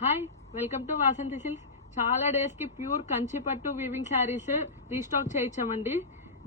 Hi, welcome to Vasanthi silks. చాలా డేస్కి pure Kanchi పట్టు వీవింగ్ శారీస్ రీస్టాక్ చేయించామండి.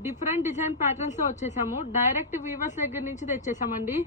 డిఫరెంట్ డిజైన్ ప్యాటర్న్స్తో వచ్చేసాము. డైరెక్ట్ వీవర్స్ దగ్గర నుంచి తెచ్చేసామండి.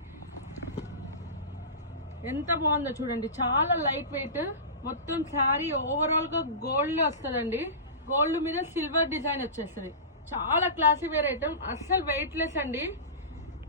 ఎంత బాగుందో చూడండి, చాలా లైట్ వెయిట్. మొత్తం శారీ ఓవరాల్గా గోల్డ్ వస్తుందండి. గోల్డ్ మీద సిల్వర్ డిజైన్ వచ్చేస్తుంది. చాలా క్లాసీ వేర్ ఐటమ్, అస్సలు వెయిట్లెస్ అండి.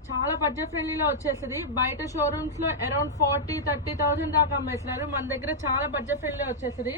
చాలా బడ్జెట్ ఫ్రెండ్లీలో వచ్చేస్తుంది. బయట షోరూమ్స్ లో అరౌండ్ 40-30,000 దాకా అమ్మేస్తున్నారు. మన దగ్గర చాలా బడ్జెట్ ఫ్రెండ్లీ వచ్చేస్తుంది.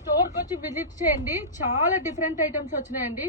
స్టోర్కి వచ్చి విజిట్ చేయండి. చాలా డిఫరెంట్ ఐటమ్స్ వచ్చినాయండి.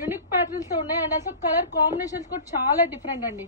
యూనిక్ ప్యాటర్న్స్ తో ఉన్నాయి. అండ్ అసలు కలర్ కాంబినేషన్స్ కూడా చాలా డిఫరెంట్ అండి.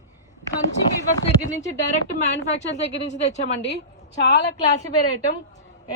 కంచి వీవర్స్ దగ్గర నుంచి డైరెక్ట్ మ్యానుఫ్యాక్చర్ దగ్గర నుంచి తెచ్చామండి. చాలా classy wear item.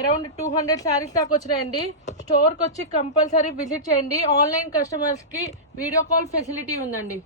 Around 200 saris దాకా వచ్చినాయండి. స్టోర్కి వచ్చి కంపల్సరీ విజిట్ చేయండి. ఆన్లైన్ కస్టమర్స్ కి వీడియో కాల్ ఫెసిలిటీ ఉందండి.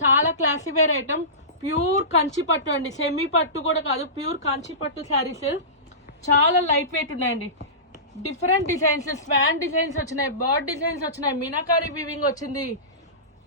చాలా classy wear item, pure Kanchi పట్టు అండి. సెమీ పట్టు కూడా కాదు, ప్యూర్ కంచి పట్టు శారీస్. చాలా లైట్ వెయిట్ ఉన్నాయండి. డిఫరెంట్ డిజైన్స్, స్వాన్ డిజైన్స్ వచ్చినాయి, బర్డ్ డిజైన్స్ వచ్చినాయి, మీనాకారి వీవింగ్ వచ్చింది,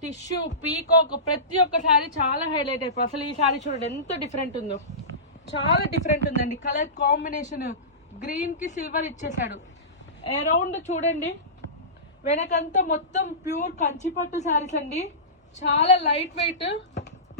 టిష్యూ, పీకాక్, ప్రతి ఒక్క శారీ చాలా హైలైట్ అయిపోయి. అసలు ఈ శారీ చూడండి ఎంత డిఫరెంట్ ఉందో. చాలా డిఫరెంట్ ఉందండి. కలర్ కాంబినేషన్ గ్రీన్ కి సిల్వర్ ఇచ్చేసాడు. అరౌండ్ చూడండి, వెనకంతా మొత్తం ప్యూర్ కంచి పట్టు శారీస్ అండి. చాలా లైట్ వెయిట్.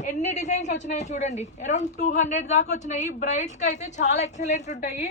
ఎన్ని డిజైన్స్ వచ్చినాయి చూడండి. అరౌండ్ 200 దాకా వచ్చినాయి. బ్రైడ్స్ కి అయితే చాలా ఎక్సలెంట్ ఉంటాయి.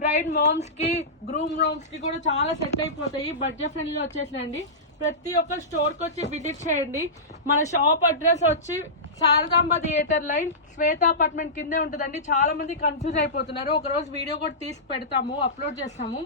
బ్రైడ్ మామ్స్ కి, గ్రూమ్ మామ్స్ కి కూడా చాలా సెట్ అయిపోతాయి. బడ్జెట్ ఫ్రెండ్లీలో వచ్చేసినాయండి. ప్రతి ఒక్క స్టోర్ కి వచ్చి విజిట్ చేయండి. మన షాప్ అడ్రస్ వచ్చి శారదాంబ థియేటర్ లైన్, శ్వేత అపార్ట్మెంట్ కిందే ఉంటుందండి. చాలా మంది కన్ఫ్యూజ్ అయిపోతున్నారు. ఒకరోజు వీడియో కూడా తీసి పెడతాము, అప్లోడ్ చేస్తాము.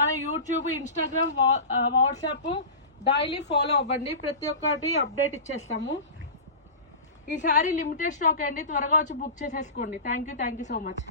మన YouTube, Instagram, WhatsApp daily follow అవ్వండి. ప్రతి ఒక్కటి అప్డేట్ ఇచ్చేస్తాము. ఈసారి లిమిటెడ్ స్టాక్ అండి, త్వరగా వచ్చి బుక్ చేసేసుకోండి. Thank you so much.